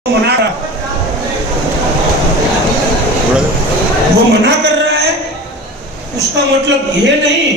मना कर रहा है, उसका मतलब ये नहीं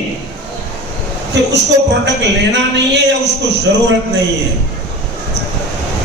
कि उसको प्रोडक्ट लेना नहीं है या उसको जरूरत नहीं है।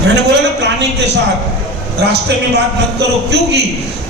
मैंने बोला ना, प्लानिंग के साथ रास्ते में बात मत करो, क्योंकि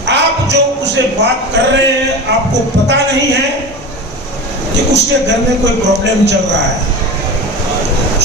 आप जो उसे बात कर रहे हैं आपको पता नहीं है कि उसके घर में कोई प्रॉब्लम चल रहा है,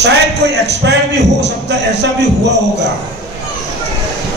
शायद कोई एक्सपायर भी हो सकता है, ऐसा भी हुआ होगा,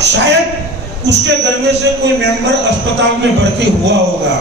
शायद उसके घर में से कोई मेंबर अस्पताल में भर्ती हुआ होगा।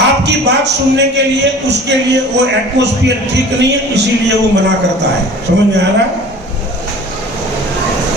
आपकी बात सुनने के लिए उसके लिए वो एटमॉस्फेयर ठीक नहीं है, इसीलिए वो मना करता है। समझ में आ रहा है?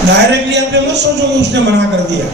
डायरेक्टली आप मत सोचो कि उसने मना कर दिया।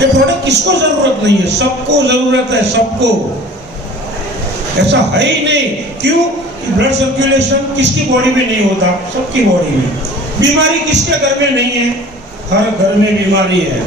ये प्रोडक्ट किसको जरूरत नहीं है? सबको जरूरत है, सबको। ऐसा है ही नहीं। क्यों? ब्लड सर्कुलेशन किसकी बॉडी में नहीं होता? सबकी बॉडी में। बीमारी किसके घर में नहीं है? हर घर में बीमारी है,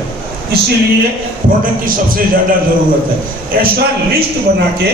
इसीलिए प्रोडक्ट की सबसे ज्यादा जरूरत है। ऐसा लिस्ट बना के,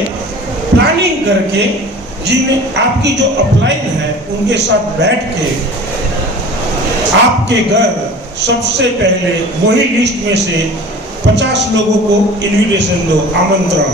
प्लानिंग करके, जिन आपकी जो अपलाइन है उनके साथ बैठ के आपके घर सबसे पहले वही लिस्ट में से 50 लोगों को इन्विटेशन दो, आमंत्रण।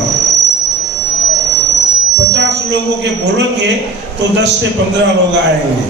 50 लोगों के बोलेंगे तो 10 से 15 लोग आएंगे।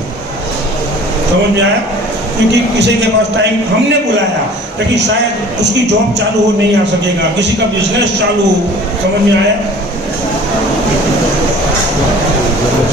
समझ में आया? क्योंकि किसी के पास टाइम, हमने बुलाया लेकिन शायद उसकी जॉब चालू हो नहीं आ सकेगा, किसी का बिजनेस चालू हो। समझ में आया?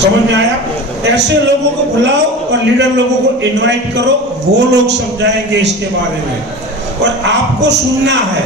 समझ में आया? ऐसे लोगों को बुलाओ और लीडर लोगों को इनवाइट करो, वो लोग समझाएंगे इसके बारे में। और आपको सुनना है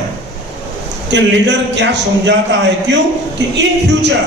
कि लीडर क्या समझाता है। क्यों? कि इन फ्यूचर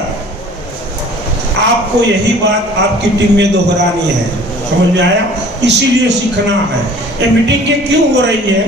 आपको यही बात आपकी टीम में दोहरानी है। समझ में आया? इसीलिए सीखना है। ये मीटिंग क्यों हो रही है?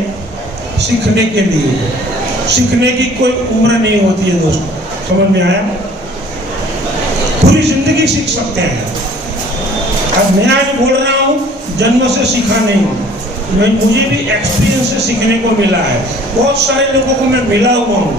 सीखने के लिए। सीखने की कोई उम्र नहीं होती है दोस्तों। समझ में आया? पूरी जिंदगी सीख सकते हैं। अब मैं आज बोल रहा हूँ, जन्म से सीखा नहीं हूँ, मुझे भी एक्सपीरियंस से सीखने को मिला है। बहुत सारे लोगों को मैं मिला हुआ हूँ।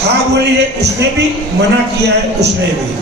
हाँ बोलिए, उसने भी मना किया है, उसने भी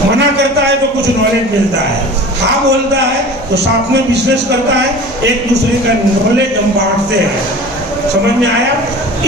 मना करता है तो कुछ नॉलेज मिलता है, हाँ बोलता है तो साथ में बिजनेस करता है, एक दूसरे का नॉलेज हम बांटते हैं। समझ में आया?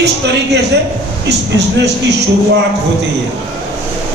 इस तरीके से इस बिजनेस की शुरुआत होती है।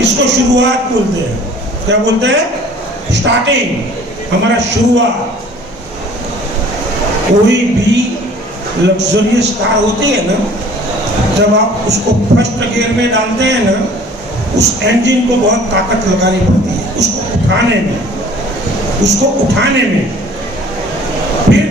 इसको शुरुआत बोलते हैं। क्या बोलते हैं? स्टार्टिंग, हमारा शुरुआत। कोई भी लग्जरियस कार होती है ना, जब आप उसको फर्स्ट गियर में डालते हैं ना, उस इंजन को बहुत ताकत लगानी पड़ती है उसको उठाने में। फिर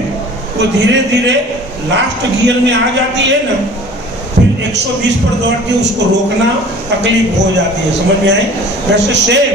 वो धीरे धीरे लास्ट गियर में आ जाती है ना, फिर 120 पर दौड़ के उसको रोकना तकलीफ हो जाती है। समझ में आई? वैसे सेम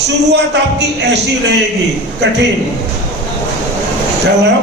शुरुआत आपकी ऐसी रहेगी, कठिन। चलो,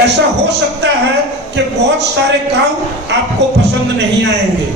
ऐसा हो सकता है कि बहुत सारे काम आपको पसंद नहीं आएंगे,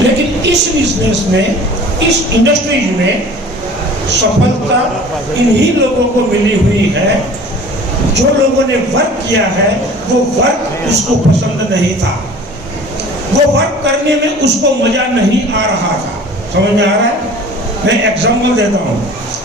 लेकिन इस बिजनेस में, इस इंडस्ट्री में सफलता इन्हीं लोगों को मिली हुई है जो लोगों ने वर्क किया है। वो वर्क उसको पसंद नहीं था, वो वर्क करने में उसको मजा नहीं आ रहा था। समझ में आ रहा है? मैं एग्जांपल देता हूँ।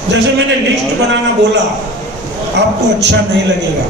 जैसे मैंने लिस्ट बनाना बोला, आपको अच्छा नहीं लगेगा।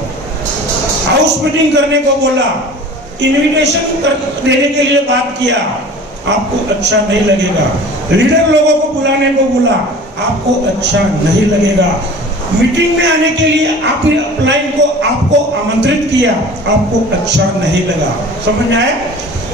हाउस मीटिंग करने को बोला, इनविटेशन देने के लिए बात किया, आपको अच्छा नहीं लगेगा। लीडर लोगों को बुलाने को बोला, आपको अच्छा नहीं लगेगा। मीटिंग में आने के लिए आपने अपलाइन को आपको आमंत्रित किया, आपको अच्छा नहीं लगा। समझ में आया?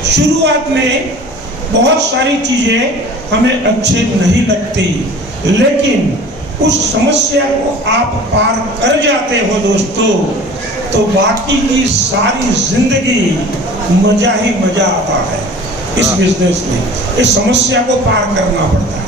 शुरुआत में बहुत सारी चीजें हमें अच्छे नहीं लगती, लेकिन उस समस्या को आप पार कर जाते हो दोस्तों, तो बाकी की सारी जिंदगी मजा ही मजा आता है। इस बिजनेस में इस समस्या को पार करना पड़ता है।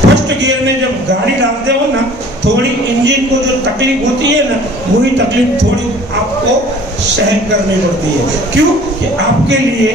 फर्स्ट गियर में जब गाड़ी डालते हो ना, थोड़ी इंजन को जो तकलीफ होती है ना, वही तकलीफ थोड़ी आपको सहन करनी पड़ती है। क्यों? कि आपके लिए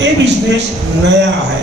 ये बिजनेस नया है,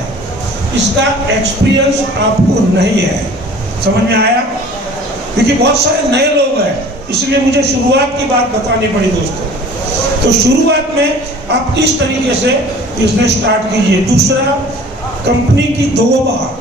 इसका एक्सपीरियंस आपको नहीं है। समझ में आया? क्योंकि बहुत सारे नए लोग हैं, इसलिए मुझे शुरुआत की बात बतानी पड़ी दोस्तों। तो शुरुआत में आप इस तरीके से बिजनेस स्टार्ट कीजिए। दूसरा, कंपनी की 2 बार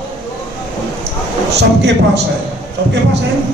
सबके पास है, सबके पास है ना?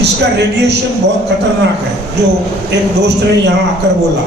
इसका रेडिएशन बहुत खतरनाक है, जो एक दोस्त ने यहाँ आकर बोला,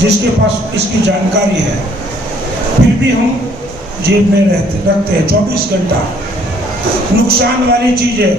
जिसके पास इसकी जानकारी है, फिर भी हम जेब में रखते हैं 24 घंटा। नुकसान वाली चीज है,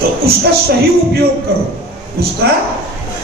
तो उसका सही उपयोग करो, उसका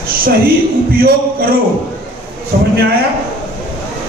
सही उपयोग करो। समझ में आया?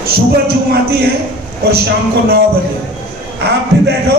सुबह जूम आती है और शाम को 9 बजे आप भी बैठो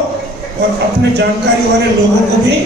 और अपने जानकारी वाले लोगों को भी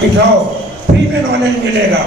बिठाओ, फ्री में नॉलेज मिलेगा।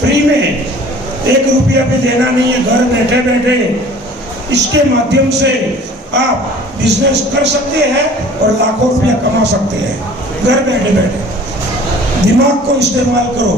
फ्री में 1 रुपया भी देना नहीं है, घर बैठे बैठे इसके माध्यम से आप बिजनेस कर सकते हैं और लाखों रुपया कमा सकते हैं घर बैठे बैठे। दिमाग को इस्तेमाल करो।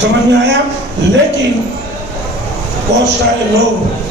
समझ में आया? लेकिन बहुत सारे लोग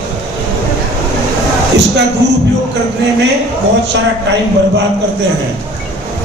इसका दुरुपयोग करने में बहुत सारा टाइम बर्बाद करते हैं।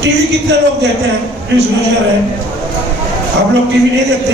टीवी कितने लोग देखते हैं? प्लीज नजर है, आप लोग टीवी नहीं देखते?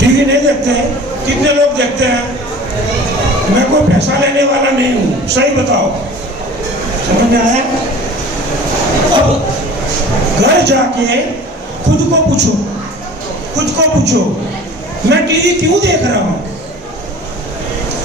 टीवी नहीं देखते? कितने लोग देखते हैं? मैं कोई पैसा लेने वाला नहीं हूं, सही बताओ। समझ में आया? अब घर जाके खुद को पूछो, खुद को पूछो, मैं टीवी क्यों देख रहा हूं?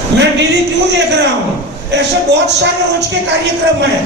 मैं टीवी क्यों देख रहा हूं? ऐसे बहुत सारे रोज के कार्यक्रम हैं।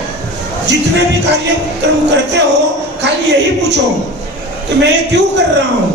जितने भी कार्यक्रम करते हो, खाली यही पूछो कि मैं ये क्यों कर रहा हूं।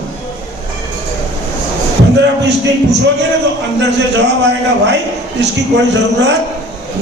15-20 दिन पूछोगे ना, तो अंदर से जवाब आएगा, भाई इसकी कोई जरूरत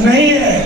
नहीं है।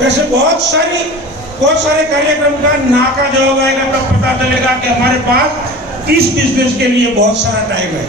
वैसे बहुत सारे कार्यक्रम का ना का जवाब आएगा, तब पता चलेगा कि हमारे पास इस बिजनेस के लिए बहुत सारा टाइम है,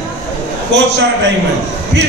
बहुत सारा टाइम है। फिर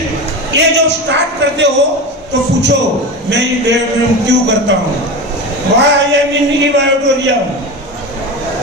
ये जब स्टार्ट करते हो तो पूछो, मैं ये बेडरूम क्यों करता हूँ? वाई आई एम इन ई बायोटोरियम।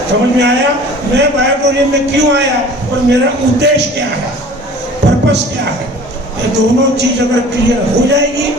समझ में आया? मैं बायोटोरियम में क्यों आया और मेरा उद्देश्य क्या है, पर्पस क्या है? ये दोनों चीज अगर क्लियर हो जाएगी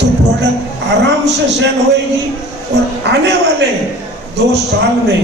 तो प्रोडक्ट आराम से सेल होएगी और आने वाले 2 साल में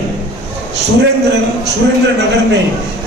सुरेंद्र नगर में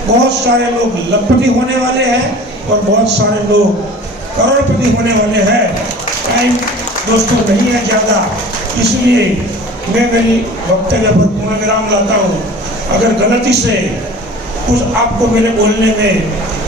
बहुत सारे लोग लखपति होने वाले हैं और बहुत सारे लोग करोड़पति होने वाले हैं। टाइम दोस्तों नहीं है ज़्यादा, इसलिए मैं मेरी वक्तव्य पर पूर्ण विराम लाता हूँ। अगर गलती से कुछ आपको मेरे बोलने में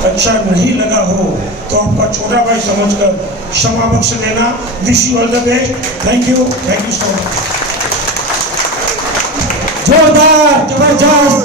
अच्छा नहीं लगा हो तो आपका छोटा भाई समझकर क्षमा बख्श देना। Wish you all the best. Thank you so much. જોરદાર જબરજસ્ત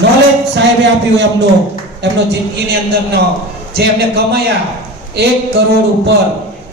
નોલેજ સાહેબે આપ્યું એમનો જિંદગીની અંદરનો જે એમને કમાયા 1 કરોડ ઉપર।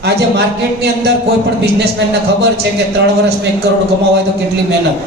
આજે માર્કેટની અંદર કોઈ પણ બિઝનેસમેનને ખબર છે કે 3 વર્ષમાં 1 કરોડ કમાવા હોય તો કેટલી મહેનત,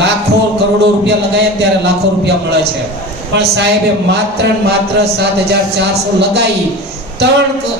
લાખો કરોડો રૂપિયા લગાય ત્યારે લાખો રૂપિયા મળે છે, પણ સાહેબે માત્ર ને માત્ર 7,400 લગાવી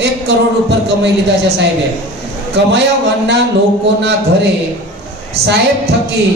1 કરોડ ઉપર કમાઈ લીધા છે સાહેબે। કમાયાવાના લોકોના ઘરે સાહેબ થકી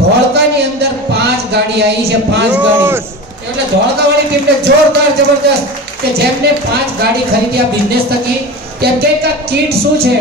ધોળકાની અંદર 5 ગાડી આવી છે, 5 ગાડી। એટલે ધોળકાવાળી ટીમને જોરદાર જબરદસ્ત કે જેમને 5 ગાડી ખરીદી આ બિઝનેસ થકી। કેમ કે આ કીટ શું છે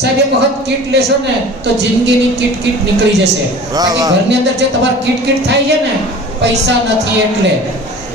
સાહેબ, એક વખત કીટ લેશો ને તો જિંદગીની કીટ નીકળી જશે। બાકી ઘરની અંદર જે તમાર કીટ થાય છે ને, પૈસા નથી એટલે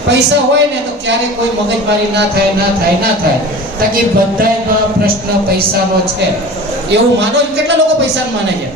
પૈસા હોય ને તો ક્યારે કોઈ મગજમારી ના થાય। તાકી બધાયનો પ્રશ્ન પૈસાનો છે એવું માનો। કેટલા લોકો પૈસાને માને છે?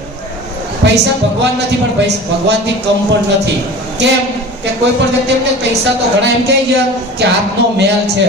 પૈસા ભગવાન નથી, પણ ભગવાનથી કમ પણ નથી। કેમ કે કોઈ પણ વ્યક્તિ એમને પૈસા તો ઘણા એમ કહે છે કે હાથનો મેલ છે।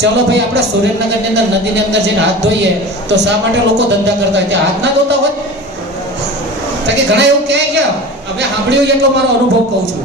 ચલો ભાઈ, આપણે સુરેન્દ્રનગરની અંદર નદીની અંદર જઈને હાથ ધોઈએ તો શા માટે લોકો ધંધા કરતા હોય? ત્યાં હાથ ના ધોતા હોય? તાકે ઘણા એવું કહે છે। હવે સાંભળ્યું એટલો મારો અનુભવ કહું છું।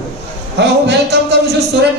હવે હું વેલકમ કરું છું સુરેન્દ્ર